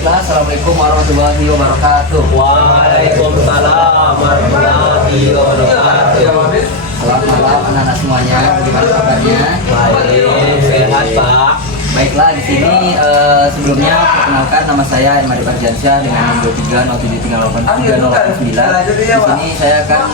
Baiklah, Assalamualaikum warahmatullahi wabarakatuh. Waalaikumsalam warahmatullahi wabarakatuh. Selamat malam anak-anak semuanya. Bagaimana kabarnya? Baik, sehat Pak. Baiklah, di sini sebelumnya perkenalkan nama saya Imadi Fardiansyah dengan nomor 2307383089. Di sini saya akan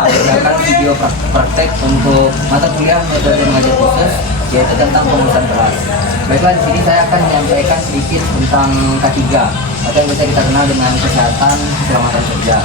mengerjakan video praktek untuk mata kuliah metode mengajar khusus, yaitu tentang pengurusan kelas. Baiklah, di sini saya akan menyampaikan sedikit tentang K3 atau yang bisa kita kenal dengan kesehatan keselamatan kerja.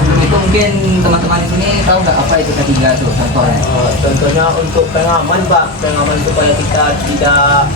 Sebelum itu mungkin teman-teman di sini tahu nggak apa itu K3 itu contohnya? Contohnya untuk pengaman Pak, pengaman supaya kita tidak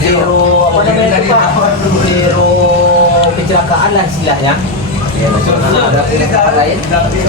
zero apa namanya itu Pak, zero kecelakaan lah istilahnya. Ya, ada pendapat lain? Oke,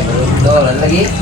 betul. Ada lagi?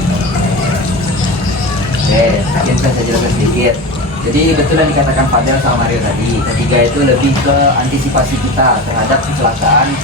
Oke, mungkin saya jelaskan sedikit. Jadi betul yang dikatakan Fadel sama Mario tadi, ketiga itu lebih ke antisipasi kita terhadap kecelakaan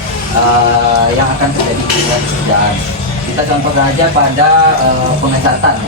yang akan terjadi di luar pekerjaan. Kita contohkan aja pada pengecatan.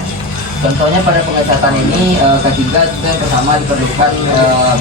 Contohnya pada pengecatan ini K3 itu yang pertama diperlukan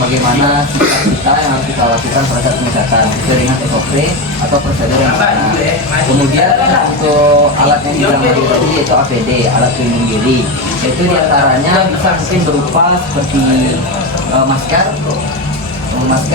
bagaimana sikap kita yang harus kita lakukan pada saat pengecatan sesuai dengan SOP atau prosedur yang benar. Kemudian untuk alat yang dibilang tadi yaitu APD, alat pelindung diri. Itu diantaranya bisa mungkin berupa seperti masker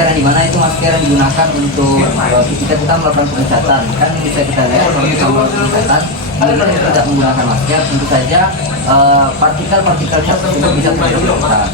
yang dimana itu masker yang digunakan untuk ketika kita melakukan pengecatan. Kan bisa kita lihat kalau kita melakukan pengecatan bila kita tidak menggunakan masker, tentu saja partikel-partikel tersebut bisa terjadi kita,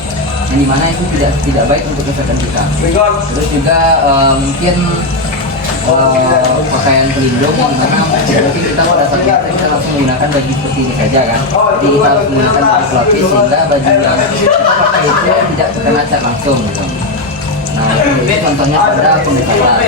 yang dimana itu tidak baik untuk kesehatan kita. Terus juga mungkin pakaian pelindung yang mana mungkin kita pada saat kita langsung menggunakan baju seperti ini saja kan, jadi kita harus menggunakan baju pelapis sehingga baju yang kita pakai itu tidak terkena cat langsung gitu. Nah itu contohnya pada pengecatan.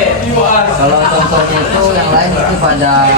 Kalau contohnya itu yang lain itu pada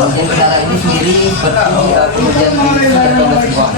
pengujian kendara ini sendiri seperti pengujian emisi atau gas buang.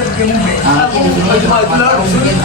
Nah mungkin di sini mungkin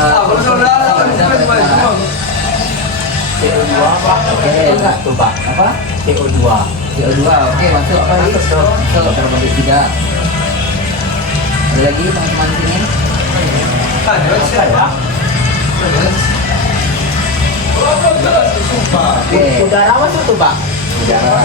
CO2 Pak. Oke, enggak tuh Pak. apa? CO2. CO2, oke masuk apa ini? Masuk karbon dioksida. Ada lagi teman-teman di sini? Apa ya? Oke, Udara masuk tuh Pak. udara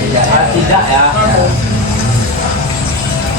tidak ya. Tidak ya.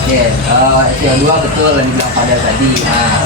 Oke, CO2 betul yang dibilang pada tadi. Nah,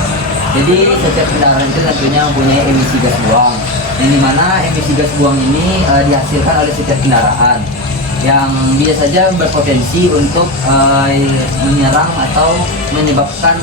jadi setiap kendaraan itu tentunya mempunyai emisi gas buang, yang dimana emisi gas buang ini dihasilkan oleh setiap kendaraan yang bisa saja berpotensi untuk menyerang atau menyebabkan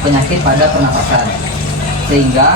penyakit pada pernapasan, sehingga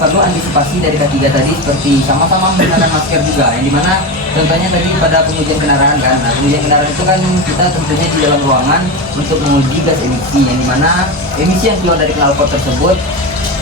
perlu antisipasi dari K3 tadi seperti sama-sama menggunakan masker juga, yang dimana contohnya tadi pada pengujian kendaraan kan. Nah, pengujian kendaraan itu kan kita tentunya di dalam ruangan untuk menguji gas emisi, yang dimana emisi yang keluar dari knalpot tersebut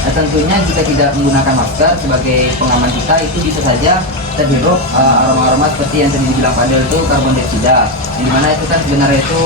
tentunya jika tidak menggunakan masker sebagai pengaman kita itu bisa saja terhirup aroma-aroma seperti yang tadi dibilang Fadel itu karbon dioksida, yang dimana itu kan sebenarnya itu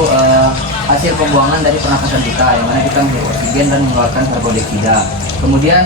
hasil pembuangan dari pernapasan kita, yang mana kita menghirup oksigen dan mengeluarkan karbon dioksida. Kemudian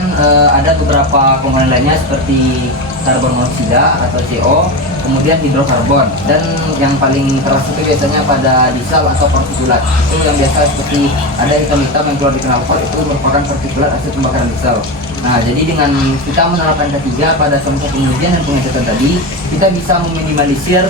ada beberapa komponen lainnya seperti karbon monoksida atau CO, kemudian hidrokarbon, dan yang paling keras itu biasanya pada diesel atau partikulat. Itu yang biasa seperti ada hitam-hitam yang keluar di knalpot, itu merupakan partikulat hasil pembakaran diesel. Nah, jadi dengan kita menerapkan K3 pada semua pengujian dan pengecatan tadi, kita bisa meminimalisir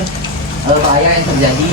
bahaya yang terjadi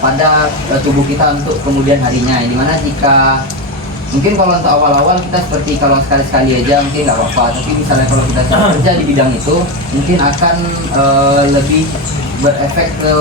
pada tubuh kita untuk kemudian harinya. Yang dimana jika mungkin kalau untuk awal-awal kita seperti kalau sekali-sekali aja mungkin nggak apa-apa, tapi misalnya kalau kita kerja di bidang itu mungkin akan lebih berefek ke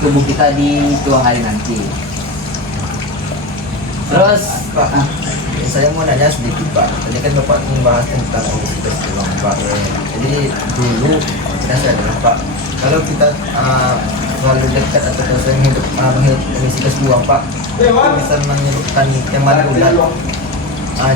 tubuh kita di tua hari nanti. Terus saya mau nanya sedikit Pak. Tadi kan Bapak membahas tentang obesitas tulang Pak. Jadi dulu kita sadar Pak, kalau kita terlalu dekat atau sering hidup emisi gas buang Pak, itu bisa menyebabkan kematian ular.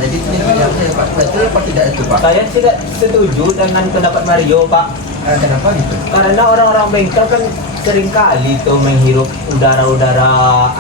Jadi itu yang saya Pak, betul apa tidak itu Pak? Saya tidak setuju dengan pendapat Mario Pak. Kenapa gitu? Karena orang-orang bengkel kan sering kali tuh menghirup udara-udara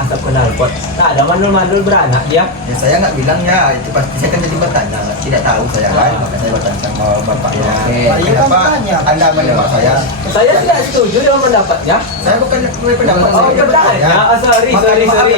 asap knalpot. Nah, ada mandul-mandul beranak dia. Ya saya nggak bilang ya, itu pasti saya kan jadi bertanya, tidak tahu saya kan, maka saya bertanya sama bapaknya. Kenapa Anda menjawab saya? Saya tidak setuju dengan pendapatnya. Saya bukan punya pendapat. Oh, bertanya. Sorry.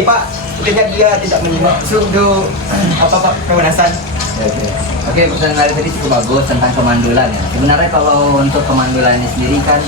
Pak. sepertinya dia tidak menyimak sudah apa Pak kemenasan. Oke, pertanyaan tadi cukup bagus tentang kemandulan ya. Sebenarnya kalau untuk kemandulannya sendiri kan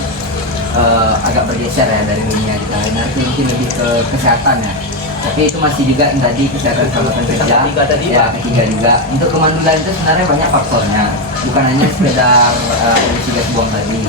agak bergeser ya dari dunia kita. Nanti mungkin lebih ke kesehatan ya. Tapi itu masih juga yang tadi kesehatan keselamatan kerja. Ketiga tadi, Ya, Pak. ketiga juga. Untuk kemandulan itu sebenarnya banyak faktornya. Bukan hanya sekedar emisi gas buang tadi.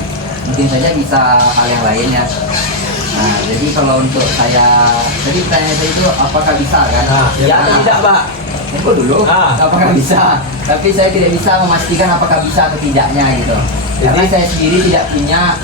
Mungkin saja bisa hal yang lain ya. Nah, jadi kalau untuk saya, tadi pertanyaan saya itu apakah bisa kan? Nah, ya atau tidak Pak? Aku dulu, Ah. apakah bisa? Tapi saya tidak bisa memastikan apakah bisa atau tidaknya gitu. Karena Jadi- saya sendiri tidak punya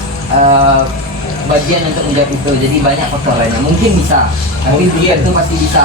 bagian untuk menjawab itu. Jadi banyak faktor lainnya. Mungkin bisa, tapi Mungkin. belum tentu pasti bisa.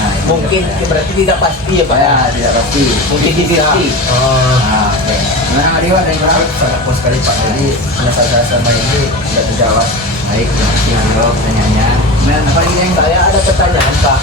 Nah, itu Mungkin juga. berarti tidak pasti ya Pak. Ya, tidak pasti. Mungkin bisa. bisa. Nah, oke. Gimana Mario, ada yang kurang? Sangat puas sekali Pak. Jadi penasaran saya sama ini tidak terjawab. Baik, terima kasih Mario pertanyaannya. Kemudian apa lagi yang Saya ada pertanyaan Pak.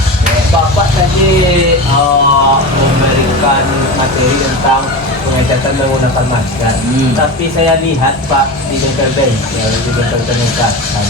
Bapak tadi memberikan materi tentang pengecatan menggunakan masker. Tapi saya lihat Pak di bengkel-bengkel, di bengkel pengecatan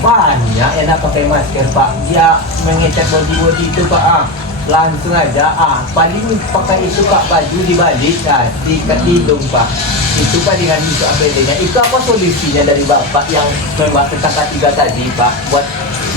banyak yang nak pakai masker Pak. Dia mengecat body itu Pak. Langsung aja paling pakai itu Pak, baju dibalik diikat di hidung Pak. Itu Pak dengan itu APD-nya. Itu apa solusinya dari Bapak yang membahas tentang ketiga tadi Pak, buat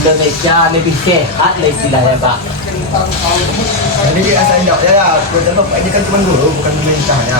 Indonesia lebih sehat lah istilahnya Pak? Jadi saya tidak ya, Bapak ini kan cuma guru, bukan pemerintahnya.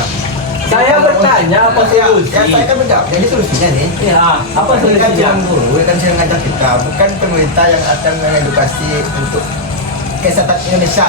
Saya bertanya apa solusi? Ya, saya kan menjawab. Jadi solusinya nih. Ya, apa Ini kan solusinya? cuma guru, kan saya ngajak kita, bukan pemerintah yang akan mengedukasi untuk kesehatan Indonesia.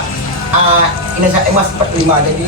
Indonesia emas 45. Jadi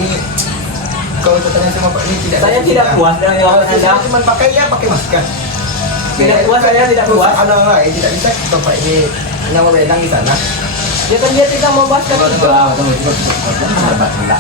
kalau bertanya sama Pak ini tidak. Saya tidak puas dengan jawaban Kalau saya Anda. cuma pakai ya pakai masker. Tidak puas, saya tidak puas. Ada orang lain tidak bisa Bapak ini nyawa wenang di sana. Ya kan dia tidak membahas Tunggu, ketiga. Sabar pula.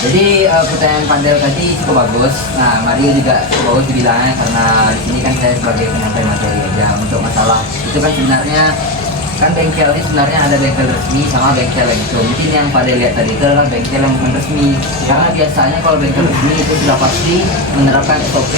Jadi pertanyaan Pandel tadi cukup bagus. Nah, Mario juga cukup bagus dibilangnya karena di sini kan saya sebagai penyampai materi aja untuk masalah itu kan sebenarnya kan bengkel ini sebenarnya ada bengkel resmi sama bengkel yang itu. Mungkin yang pada lihat tadi itu adalah bengkel yang bukan resmi. Karena biasanya kalau bengkel resmi itu sudah pasti menerapkan SOP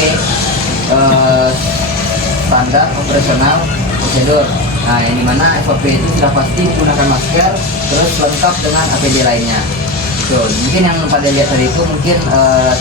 standar operasional prosedur. Nah, yang dimana SOP itu sudah pasti menggunakan masker terus lengkap dengan APD lainnya. Betul. Mungkin yang pada lihat tadi itu mungkin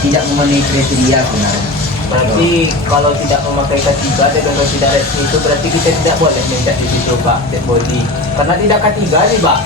tidak memenuhi kriteria sebenarnya. Berarti kalau tidak memakai ketiga dan kalau tidak resmi itu berarti kita tidak boleh mencat di situ Pak, dead body. Karena tidak ketiga nih Pak.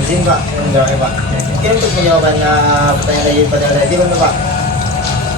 Izin Pak, menjawab ya Pak. Mungkin untuk menjawaban pertanyaan tadi benar Pak.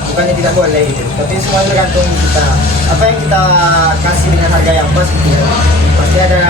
Bukannya tidak boleh gitu, tapi semua tergantung kita. Apa yang kita kasih dengan harga yang pas gitu, pasti ada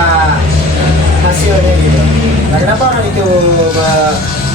hasilnya gitu. Nah, kenapa orang itu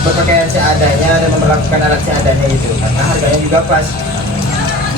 berpakaian seadanya dan memperlakukan alat seadanya gitu? Karena harganya juga pas.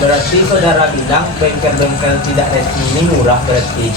Berarti saudara bilang bengkel-bengkel tidak resmi ini murah berarti.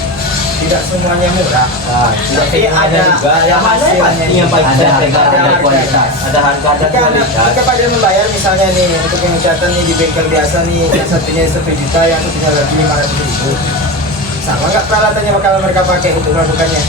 Tidak semuanya murah. Nah, tidak Tapi semuanya ada juga. Yang mana hasilnya pasti yang paling ada saya harga, pegang ada ada kualitas. Ada harga dan Jika kualitas. Pada membayar misalnya nih untuk pengecatan nih di bengkel biasa nih yang satunya 1 juta, yang satunya lagi 500.000. Sama nggak peralatannya bakal mereka pakai untuk melakukannya?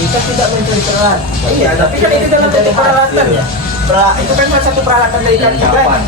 Kita tidak mencari peralatan. Iya, tapi kan itu dalam bentuk peralatan ya. Itu kan salah satu peralatan dari ketiga. Kapan?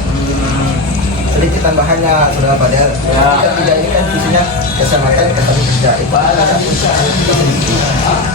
Sedikit tambahannya saudara Padel. Ya. Ketiga ini kan isinya keselamatan kesehatan kerja. Itu alasan perusahaan juga sedikit.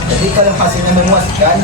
Jadi kalau hasilnya memuaskan,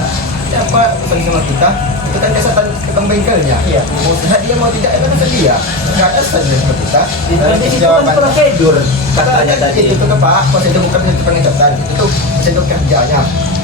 siapa usaha sama kita? Itu kan kesehatan tukang bengkelnya. Iya. Mau sehat dia mau tidak itu kan dia. Nggak ada saja sama kita. Ini itu kan prosedur katanya tadi. Itu ke Pak, prosedur bukan prosedur pengecatan. Itu prosedur kerjanya.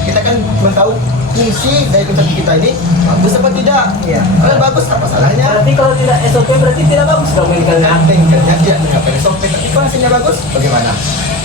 Kita kan belum tahu fungsi dari konsep kita ini bagus apa tidak. Iya. Kalau bagus apa salahnya? Berarti kalau tidak SOP berarti tidak bagus dong bengkelnya. Bengkelnya tidak mengapa SOP, tapi kalau hasilnya bagus, bagaimana?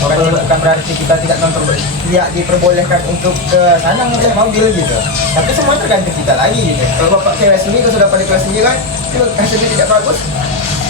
Bukan berarti kita tidak tidak diperbolehkan untuk ke sana ngecek mobil gitu. Tapi semua tergantung kita lagi gitu. Kalau bapak cewek sini kalau sudah pada kelas 9, kalau hasilnya tidak bagus,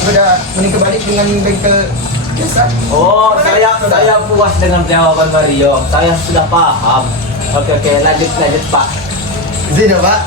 sudah mending kebalik dengan bengkel biasa. Oh, saya puas dengan jawaban Mario. Saya sudah paham. Oke, lanjut Pak. Izin ya Pak.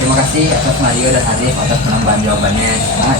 Terima kasih atas Mario dan Arif atas penambahan jawabannya.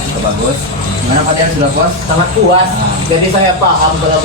Cukup bagus. Gimana Pak Del, sudah puas? Sangat puas. Jadi saya paham kalau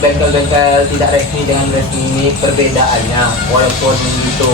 bengkel-bengkel tidak resmi dengan resmi ini perbedaannya. Walaupun itu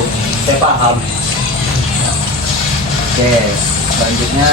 saya paham. Oke, selanjutnya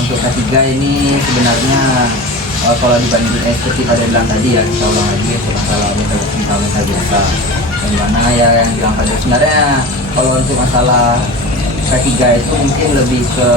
untuk ketiga ini sebenarnya kalau dibanding seperti pada bilang tadi ya, kita ulang lagi itu masalah mental biasa. Yang mana ya yang bilang tadi sebenarnya kalau untuk masalah K3 itu mungkin lebih ke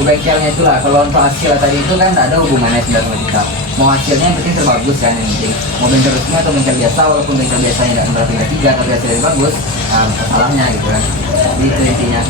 bengkelnya itulah. Kalau untuk hasil tadi itu kan tak ada hubungannya sebenarnya sama kita. Mau hasilnya yang penting terbagus kan, yang penting mau bengkel resmi atau bengkel biasa, walaupun bengkel biasanya nggak menerapkan K3 tapi hasilnya bagus, masalahnya gitu kan. Jadi itu intinya.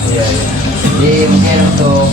Jadi mungkin untuk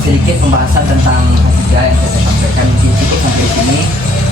sedikit pembahasan tentang K3 yang saya sampaikan mungkin cukup sampai di sini.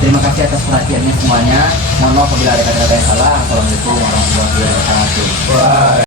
Terima kasih atas perhatiannya semuanya. Mohon maaf apabila ada kata-kata yang salah. Assalamualaikum warahmatullahi wabarakatuh.